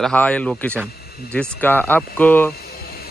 तर हा आहे लोकेशन जिसका आपको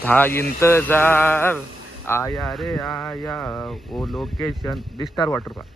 था इंतजार, आया रे आया वो लोकेशन डिस्टार वाटर पार्क।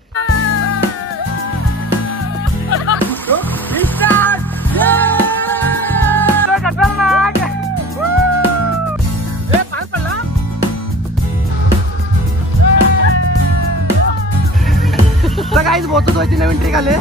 काहीच पोहोचतो नवीन ट्रिक आले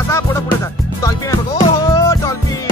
आता पुढे पुढे जा डॉल्फिन आहे बघ ओ डॉल्फिन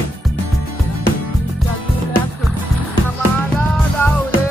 आम्हाला जाऊ दे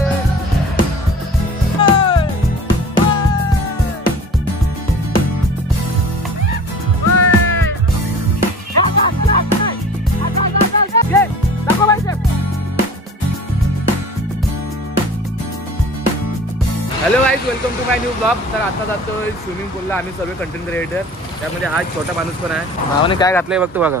hello guys, welcome to my new blog. तर आता जातोय स्विमिंग पूलला आम्ही सर्व कंटेंट क्रिएटर, त्यामध्ये आज छोटा माणूस पण आहे। भावाने काय घातलंय बघतो बघा,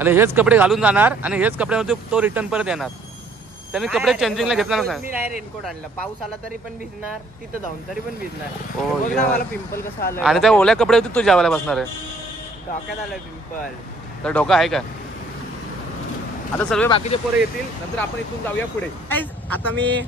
आणि हेच कपडे घालून जाणार आणि हेच कपड्यामध्ये तो रिटर्न परत येणार। त्यांनी कपडे चेंजिंगला घेतणार नाही। मी नाही रेनकोट आणला, पाऊस आला तरी पण भिजणार, तिथं जाऊन तरी पण भिजणार। ओ बघ ना मला पिंपल कसं आलं, आणि त्या ओल्या कपड्यावरती तू जेवायला बसणार आहे। डोक्यात आलं पिंपल, तर डोका आहे का? आता सर्व बाकीचे पोरं येतील, नंतर आपण इथून जाऊया पुढे। आता मी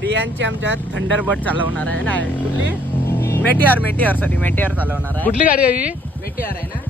रियांची आमच्यात थंडरबर्ड चालवणार आहे। नाही कुठली मेटियर चालवणार आहे। कुठली गाडी आहे ही? मेटियर आहे ना,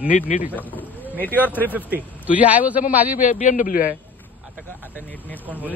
नीट मेटियर 350। तुझी आहे बस, मग माझी BMW आहे। आता नीट कोण बोल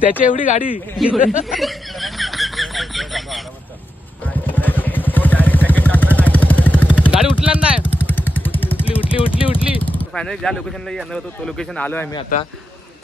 त्याची एवढी गाडी गाडी उठला नाही, उठली। फायनली ज्या लोकेशनला येणार होतो तो लोकेशन आलो आहे मी आता।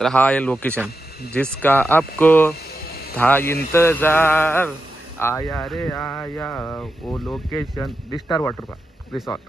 तर हा आहे लोकेशन जिसका आपको था इंतजार, आया रे आया वो लोकेशन डिस्टार वाटर पार्क रिसॉर्ट।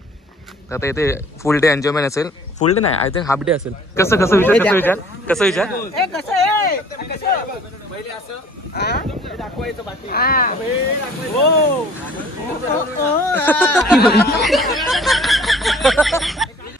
तर आता इथे फुल डे एन्जॉयमेंट असेल, फुल डे नाही आय थिंक हाफ डे असेल। कसं विचार दाखवायचं बाकी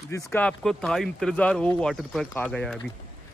जिसका आपको था इंतजार वो वाटर पार्क आ गया अभी।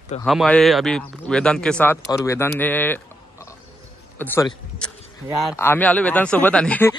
तो हम आए अभी वेदांत के साथ, और वेदांत ने सॉरी यार आम्ही आलो वेदांत सोबत। आणि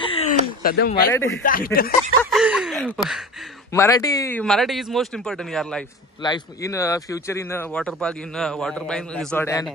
सध्या मराठी इज मोस्ट इम्पॉर्टंट यार life in future in water park in water park resort and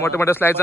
मोठे slides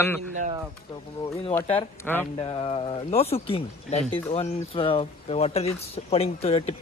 in water and no soaking, that is one water is putting to the tip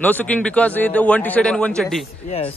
no soaking because the one t-shirt and one chaddi. yes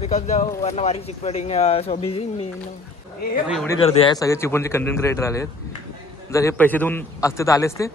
because the one var is putting so busy me no. एवढी गर्दी आहे, सगळे चिपळूणचे content creator आलेत। जर हे पैसे देऊन असते तर आले असते।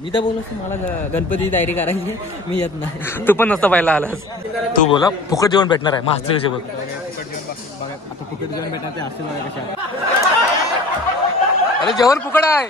मी तर बोललो मला गणपतीची तयारी करायची, मी येत नाही। तू पण नसता पाहिला आलास। तू बोला फुकट जेवण भेटणार आहे, मास्टर जेवण आता फुकट जेवण भेटणार ते असेल बघा कशा। अरे जेवण फुकट आहे।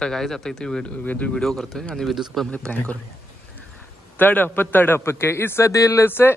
तर गाईज आता इथे वेदू व्हिडिओ करतोय आणि वेदूसोबत मध्ये प्रँक करूया। तड़प के इस दिल से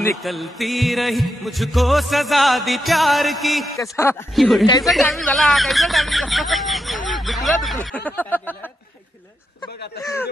निकलती रही मुझको सजा दी प्यार की। कैसा टाइमिंग झाला,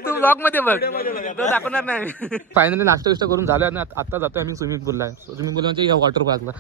तू ब्लॉग मध्ये बघ, तो दाखवणार नाही। फायनली नाश्ता विष्टा करून झाला आणि आता जातोय आम्ही स्विमिंग पूलला। स्विमिंग पूल म्हणजे या वॉटर पार्कला।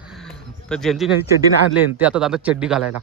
तर ज्यांची चड्डी नाही आणली ते आता जातात चड्डी घालायला।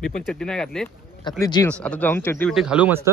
मी पण चड्डी नाही घातली जीन्स। आता जाऊन चड्डी बिड्डी घालू मस्त।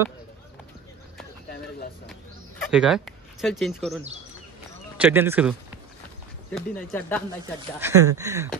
हे काय चल चेंज करून चड्डी आणलीस का तू? चड्डी नाही चड्डा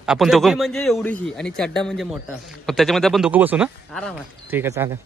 आपण दोघं म्हणजे एवढीशी आणि चड्डा म्हणजे मोठा, त्याच्यामध्ये आपण दोघं बसू ना आरामात। ठीक आहे चालेल।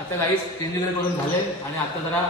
आता गाईस चेंज वगैरे करून झाले आणि आता जरा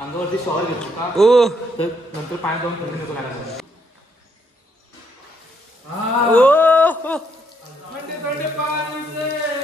अंगावरती शॉवर घेतो का ओ, तर नंतर पाणी जाऊन कंटिन्यू करायला।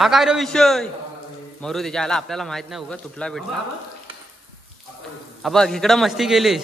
हा काय रे विषय मरू त्याच्या आला, आपल्याला माहित नाही उगा तुटला भेटला। बघ इकडं मस्ती केलीस।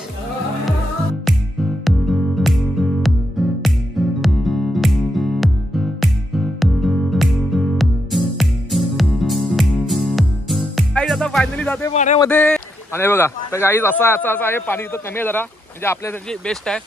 आता फायनली जाते पाण्यामध्ये आणि बघा तर गाईज असं आहे पाणी इथं कमी आहे जरा, म्हणजे आपल्यासाठी बेस्ट आहे।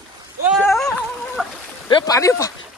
हे पाणी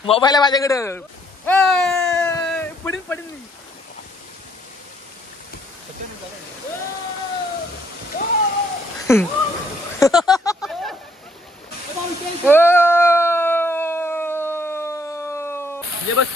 मोबाईल आहे माझ्याकडं, पडीन ये बस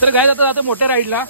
तर काय जाता जाता मोठ्या राईडला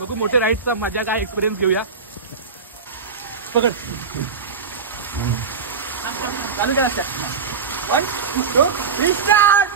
बघू, मोठ्या राईडचा मजा काय एक्सपिरियन्स घेऊया. पकड चालू करा. 1 2 3 स्टार्ट.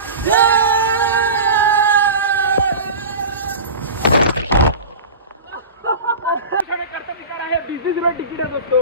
आहे बिझी झिरो तिकीट असतो.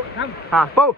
हा पाहू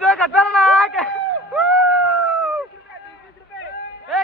जो खतरनाक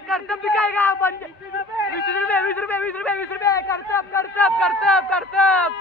करतब दिखाएगा. 20 रुपये करतब.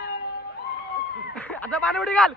आता पाणी उडी घाल.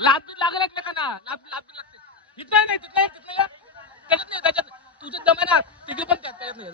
लाभ लागला ना, लाभ लागते. इथं नाही त्याच्यात नाही, त्याच्यात तुझ्या जमाना तिघे पण त्याच्यात नाही.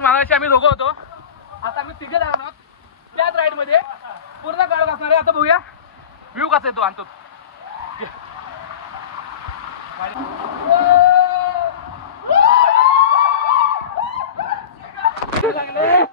मागाशी आम्ही दोघं होतो, आता आम्ही तिघे जाणार आहोत त्याच राईड मध्ये. पूर्ण काळ असणार आहे. आता बघूया व्ह्यू कसा येतो. आणतो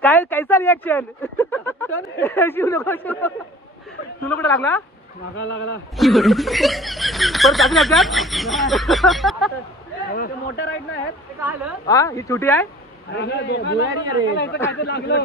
काय कैसा रिएक्शन. शिव नको तुला कुठे लागला. पण त्याची लागतात मोठ्या राईड नाही आहेत. ते काय आलं. हा ही छोटी आहे.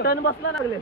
टन बसला लागले.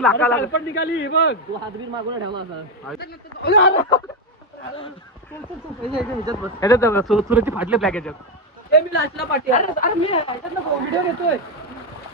नाका पण निघाली बघ. तू हातबीर मागून ठेवला असा. सुरतची फाटले ब्लॅक याच्यात. मी लास्टला पाठी. व्हिडिओ घेतोय.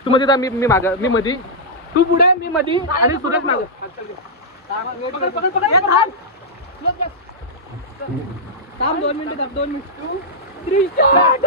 तू मध्ये मी मधी, तू पुढे मी मधी आणि सुरज माग. थांब 2 मिनिटं थांब. 2 मिनिट 2 3 स्टार्ट.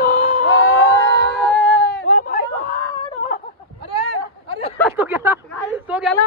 तो गेला.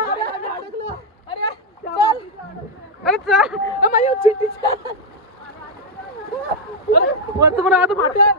अरे चल माझी चिट्टी वरती पण आता फाटलं.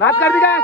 नाच करते काय.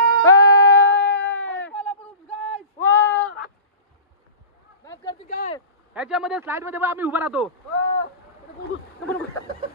नाच करते काय. ह्याच्यामध्ये स्लाइड मध्ये आम्ही उभा राहतो.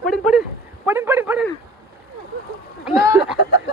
पडीन पडीन पडीन पडीन पडीन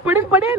पडीन पडीन.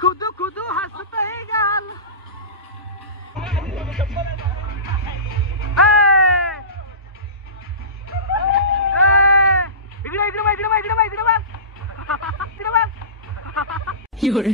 खुदू खुदू हसता है गाल. इकडे इकडे इकडे इकडे इकडे इकडे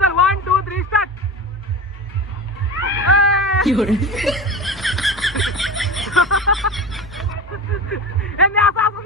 चल 1 2 3 स्टार्ट.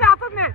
असत नाही.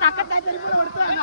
ताकद काय तरी पण ओढतोय ना.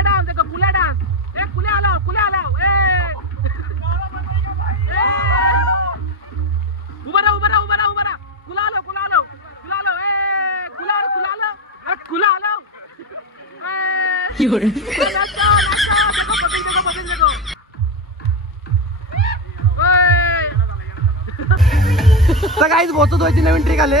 काहीच बोलतो तो नवीन ट्रिक आले.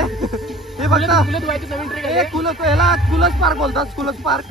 हे बघा नवीन ट्रिक. कुलस पार्क बोलतात. कुलस पार्क.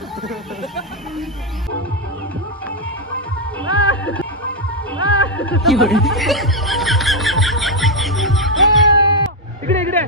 इकडे इकडे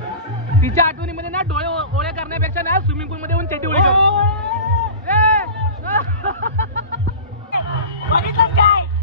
तिच्या आठवणीमध्ये ना डोळे ओळे करण्यापेक्षा ना स्विमिंग पूल मध्ये येऊन चड्डी ओळी कर.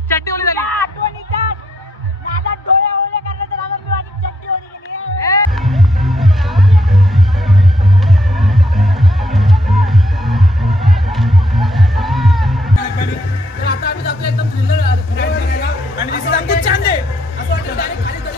चड्डी ओळी झाली. आठवणीच्या नादात डोळे ओले करण्याच्या नादात मी माझी चड्डी ओली गेली. आता आम्ही जातो एकदम थ्रिलर आणि दिसत आमची चांदे. असं वाटतं डायरेक्ट खाली तरी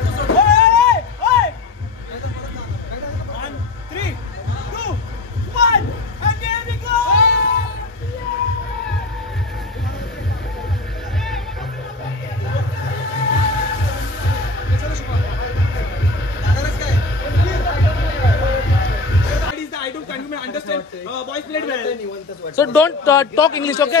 so don't talk English okay.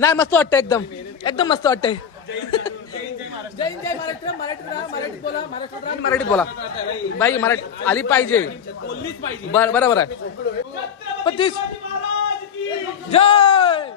नाही मस्त वाटतंय एकदम एकदम मस्त वाटतंय. मराठीत बोला बाई मराठी आली पाहिजे. बरोबर आहे. पतीस जय.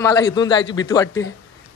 मला इथून जायची भीती वाटते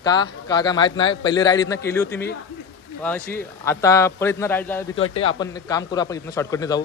का काय माहित नाही. पहिली राईड इथनं केली होती मी अशी. आता परत इथनं राईड जायला भीती वाटते. आपण एक काम करू आपण इथनं शॉर्टकटने जाऊ.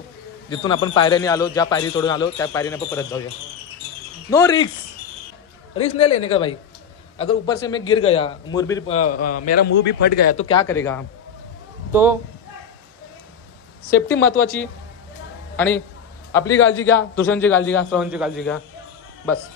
जिथून आपण पायऱ्याने आलो ज्या पायरी तोडून आलो त्या पायरीने आपण परत जाऊया. नो रिस्क नहीं लेने का भाई. अगर ऊपर से मैं गिर गया मेरा मुंह भी फट गया तो क्या करेगा. तो सेफ्टी महत्वाची आणि आपली काळजी घ्या दुसऱ्यांची काळजी घ्या सर्वांची काळजी घ्या बस.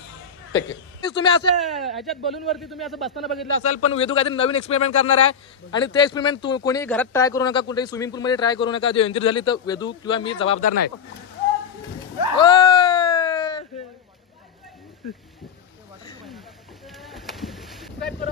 Take care. तुम्ही असं ह्याच्यात बलूनवरती तुम्ही असं बसताना बघितलं असाल पण वेदू काहीतरी नवीन एक्सपेरिमेंट करणार आहे. आणि ते एक्सपेरिमेंट कोणी घरात ट्राय करू नका. कुठेही स्विमिंग पूलमध्ये ट्राय करू नका. जर इंजुरी झाली तर वेदू किंवा मी जबाबदार नाही.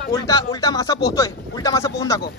उलटा मासा पोहतोय. उलटा मासा पोहून दाखव.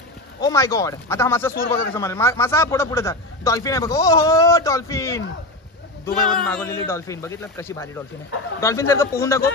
Oh my God. आता हा मासा सूर बघा कसं मारेल. मासा पुढे जा. डॉल्फिन आहे बघा. ओ हो डॉल्फिन. दुबईवरून मागवलेली डॉल्फिन बघितलं कशी भारी डॉल्फिन आहे. डॉल्फिन सारखं पोहून दाखव.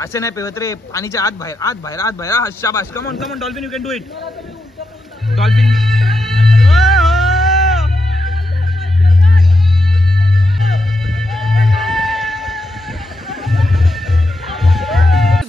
असे नाही पेवत रे. पाणीच्या आत बाहेर आत बाहेर आत बाहेर. हा शाबाश. Come on dolphin you can do it. Dolphin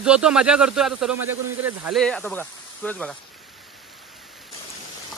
जो तो मजा करतोय. आता सर्व मजा करून इकडे झाले. आता बघा सूरज बघा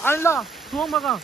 आणला. सोम बघा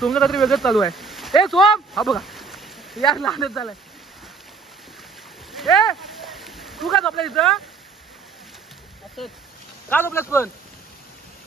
सोमचं काहीतरी वेगळंच चालू आहे. ए सोम हा बघा यार लहानच झालाय. ए तू का झोपला इथं. का झोपलास पण.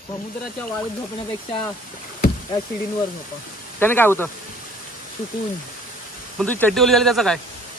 समुद्राच्या वाळूत झोपण्यापेक्षा या शिडींवर झोपा. त्याने काय होतं सुकून. पण तुझी चड्डी ओली झाली त्याचं काय.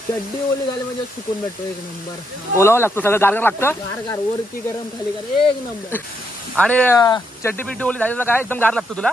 चड्डी ओली झाली म्हणजे सुकून भेटतो. एक नंबर. ओलावं लागतं सगळं गारगार लागतं. गार वरती गरम खाली कर एक नंबर. आणि चड्डी पिड्डी ओली झाली तर काय एकदम गार लागतो तुला.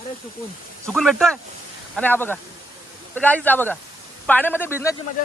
अरे सुकून सुकून भेटतोय. आणि हा बघा तर गाईच हा बघा पाण्यामध्ये भिजण्याची मजा.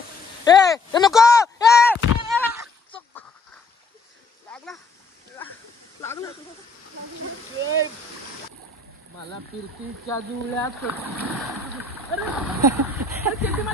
ए नको. लागला मला फिरतीच्या जुळ्यात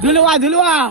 झुलवा झुलवा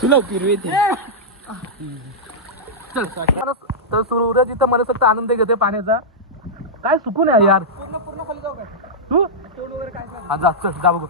झुलव फिरवे. चल तर सूरज इथं मला फक्त आनंद घेतोय पाण्याचा. काय सुकून आहे यार. पूर्ण खाली जाऊ काय तू तोड वगैरे काय हा जा चल जा बघू.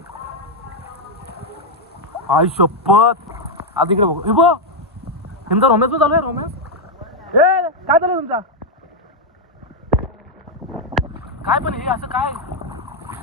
आई शपथ आज इकडे बघू. हे बघ तुमचा रोमॅन्स चालू आहे. रोमॅन्स काय चालू आहे तुमचा. काय पण हे असं काय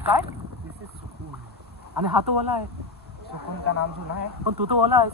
काय. आणि हा तो वाला आहे. सुकून का नाम सुना है पण तू तो वाला आहेस.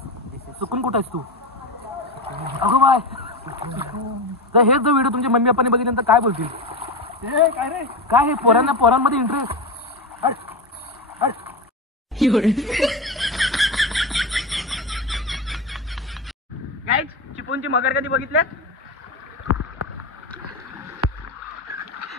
सुकून कुठं आहेस तू. अगं बाय जर हेच जर व्हिडिओ तुमच्या मम्मी पप्पांनी बघितल्यानंतर काय बोलतील. काय रे काय हे पोरांमध्ये इंटरेस्ट. काय चिपळूणची मगर कधी बघितल्यात.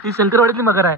ही शंकरवाडीतली मगर आहे.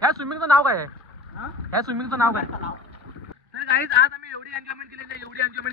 ह्या स्विमिंगचं नाव काय आहे. ह्या स्विमिंगचं नाव काय. तर गाईज आज आम्ही एवढी एन्जॉयमेंट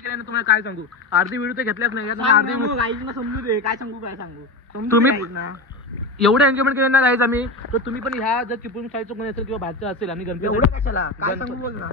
केली तुम्हाला काय सांगू. अर्धी व्हिडिओ तर घेतल्याच नाही. गाईजना समजू दे. काय सांगू तुम्ही एवढं एन्जॉयमेंट केलं ना गाईज आम्ही. तर तुम्ही पण ह्या जर चिपळूण साईडचं कोणी असेल किंवा बाहेरचं असेल आणि एवढं कशाला काय सांगू बोल ना.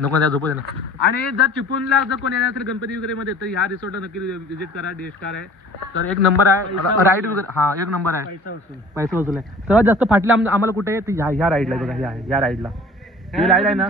नको त्या झोपू दे ना. आणि जर चिपळूणला जर कोणी येणार असेल गणपती वगैरे मध्ये तर ह्या रिसॉर्टला नक्की व्हिजिट करा. डेस्टार आहे तर एक नंबर आहे. राईड वगैरे हा एक नंबर आहे. पैसा वसूल आहे. सर्वात जास्त फाटले आम्हाला कुठे ह्या राईडला बघा. ह्या राईडला ही राईड आहे ना.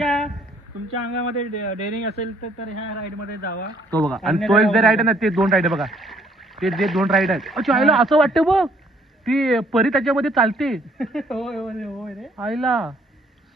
तुमच्या अंगामध्ये डेअरिंग असेल तर ह्या राईड मध्ये जावा. तो बघा आणि तो एक जे राईड आहे ना ते 2 राईड आहे बघा. ते जे 2 राईड आहेत. अच्छा आईला असं वाटतं बघ ती परी त्याच्यामध्ये चालते. होय रे आईला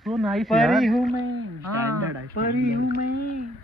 सो नाईस. परी हूं मैं स्टँडर्ड आहे. परी हूं मैं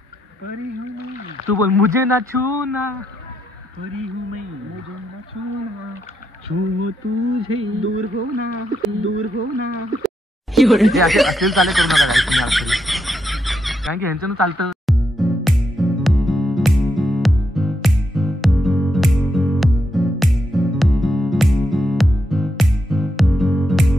तू बोल मुझे ना छूना. परी हूं मैं मुझे ना छूना. छू तुझे दूर हो ना. हे असे असेल चाले करू नका काही तुम्ही आज तरी. कारण की ह्यांचं चालतं.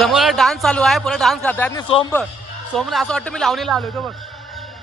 समोर डान्स चालू आहे, पुढे डान्स करतायत आणि सोमने असं वाटतं मी लावणीला आलोय तो बघ.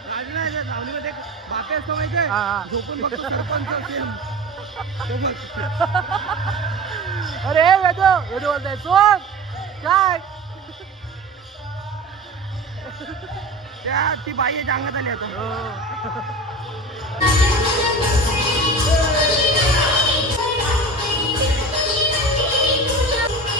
लावणीमध्ये बापे असतो माहितीये, झोपून बघतो सरपंच film. अरे वेदो बोलताय सोम काय त्या ती बाई याच्या अंगात आली आता.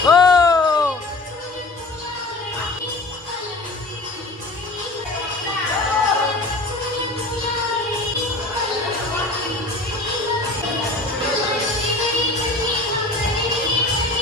हो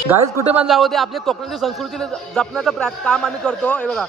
गाईज कुठे पण जाऊ दे आपली कोकणाची संस्कृती जपण्याचं काम आम्ही करतो. हे बघा,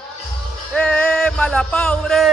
ए मला पाहू रे,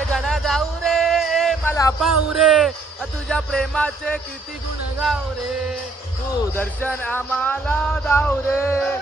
ए गणा जाऊ रे, ए मला पाहू रे, तुझ्या प्रेमाचे किती गुण गाऊ रे, तू दर्शन आम्हाला दाऊ रे,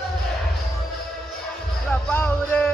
पाहू रे.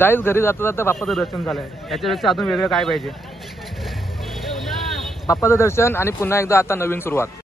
गाईज घरी जाता जाता बाप्पाचं दर्शन झालंय, याच्यापेक्षा अजून वेगळं काय पाहिजे. बाप्पाचं दर्शन आणि पुन्हा एकदा आता नवीन सुरुवात.